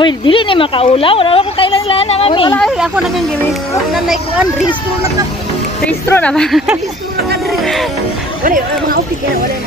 Hoy, dili ni makaulaw. Wala ko kailan lana kami. Wala ako nang giristro. Nanay ko an registro na ka. Registro na ba? Registro na ka diri. Wala mga okay kaya wala.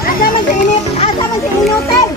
Asa man sa init? Asa man sa inutin?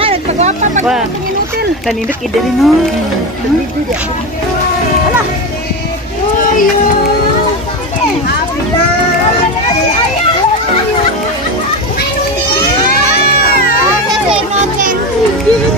Ah, nagpagwapa pa sa inutin. Kanindot ida rin no. Ala. Oyo. Happy birthday.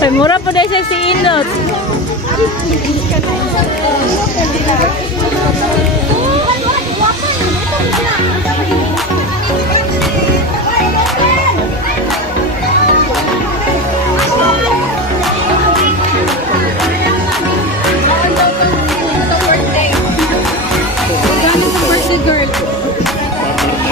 Ay, mura po dahil sa si Inot.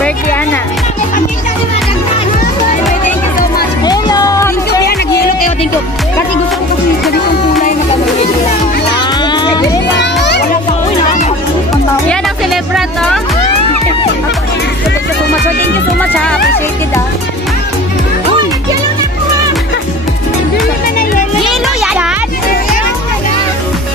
Birthday Ana. Thank you so much. Hello. Thank you ya, nag-yelo kayo. Thank you. Kasi gusto ko kasi ganitong kulay mag-yelo lang. Wala pa uy na. Yan ang celebrant, no? Thank you so much. Thank you so much ha. Appreciated ha. Uy, yelo na po ha. Yelo na na yelo. Yelo yan. Happy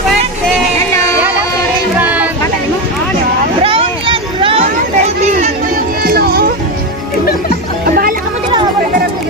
birthday. Hello. Yan ang celebrant. Brown yan, brown. Baby. Bahala ka mo dyan.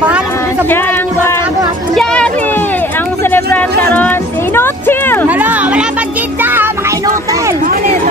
Bahala ka mo dyan sa buhay. inutil! Hala, wala bang kita, mga inutil.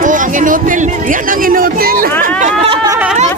Oh, ang inutil. Yan ang inutil.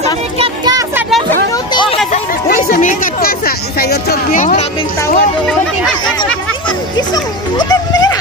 Sumikat ka sa inutil. Uy, sumikat ka sa YouTube niya. Maraming tawa doon. Isang util mo yan.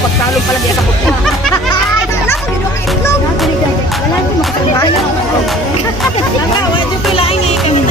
Pagtalo pala niya sa buto. Wala ko ginawa itlog. Wala ko makasabay. Wala ko pilain niya kami.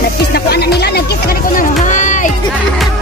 Nag-kiss na ko anak nila, nag-kiss na ko nga. Hi!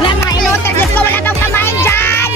Wala mga inutil, Diyos ko, wala kang kamain dyan!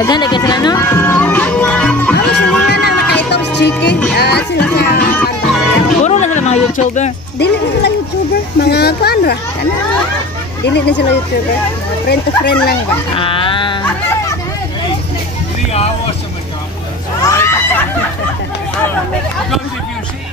Dagan sila, no? Ano sila na nakaitong chicken? Sila sa Pandaria. Puro na sila mga YouTuber. Dili na sila YouTuber. Mga kanra. Dili na sila YouTuber. Friend to friend lang ba? Ah. 3 hours of makeup. Because if you see,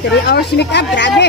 3 hours makeup. Grabe.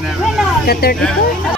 never. Ka 32.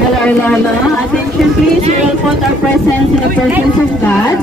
Hello, Lala. Attention please, we will put our presence in the presence of God.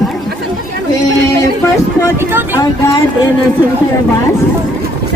We first put our God in the center of us.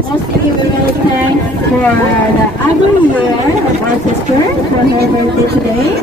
Mostly we will thank for the other year of our sister for her birthday today.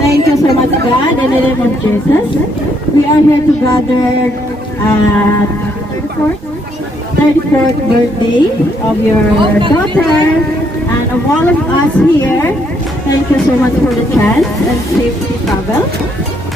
Thank you so much, God, in the name of Jesus. We are here to gather at 34th birthday of your daughter and of all of us here. Thank you so much for the chance and safe travel.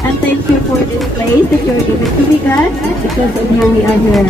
And thank you for this place that you're giving to me, God. Because of you, we are here.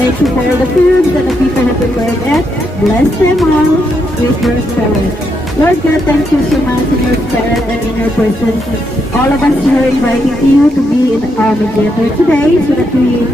Thank you for all the foods and the people who prepared it. Bless them all with your spirit. Lord God, thank you so much in your spirit and in your presence. All of us here inviting you to be in our mediator today so that we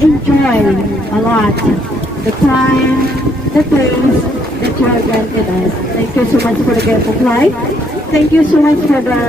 enjoy a lot the time, the place that you have granted us. Thank you so much for the gift of life. Thank you so much for the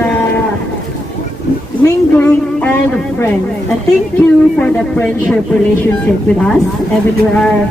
mingling all the friends. And thank you for the friendship relationship with us. Even you are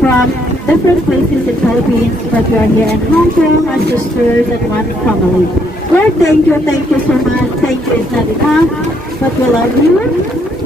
from different places in Philippines, but we are here in Hong Kong as sisters and one family. Lord, thank you so much. Thank you is not enough, but we love you.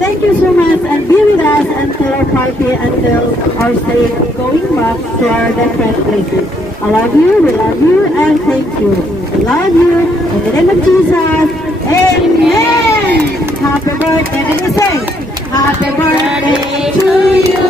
Thank you so much, and be with us until our party, until our stay going back to our different places. I love you, we love you, and thank you. We love you. In the name of Jesus, amen. Happy birthday, and we say, happy birthday to you.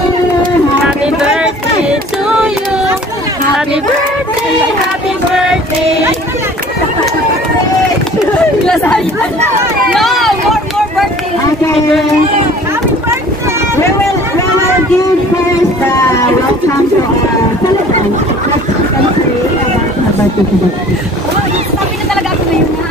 Happy birthday to you. Happy birthday, happy birthday. No, more birthday. Okay. Happy birthday. We will give first welcome to our celebrant. What you can say about her birthday today. Oh, sabi na talaga ako ngayon na.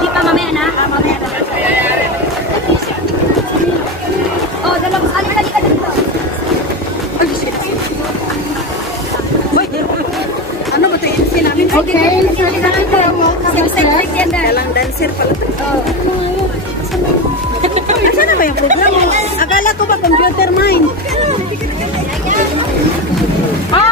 Di pa mamaya na. Mamaya na. Oh, dalawang alika dito. Ano ba ito? Sinabi ko. Okay, Dalang dancer pala ito. Nasaan na ba yung program? Akala ko ba computer mind?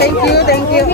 Thank you, thank you.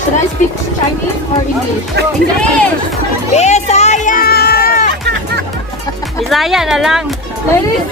Should I speak Chinese or English? English! Bisaya! Bisaya na lang. Ladies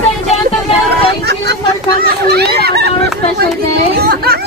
and gentlemen, thank you for coming here on our special day.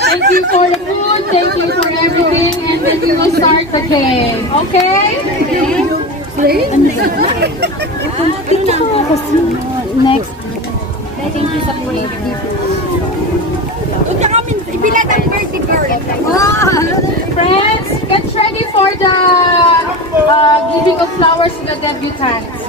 Thank you for the food, thank you for everything, and then we will start the game. Okay? Next. Thank you sa prayer. Punta kami, ibilat ang birthday girl. Friends, get ready for the giving of flowers to the debutants.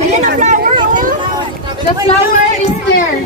Ayan ang flower, The flower is there.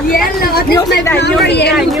Yellow. At least may flower yellow.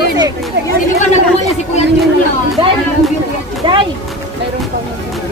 Hindi ko nagmula si Kuya Junior. Dai.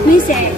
Mise.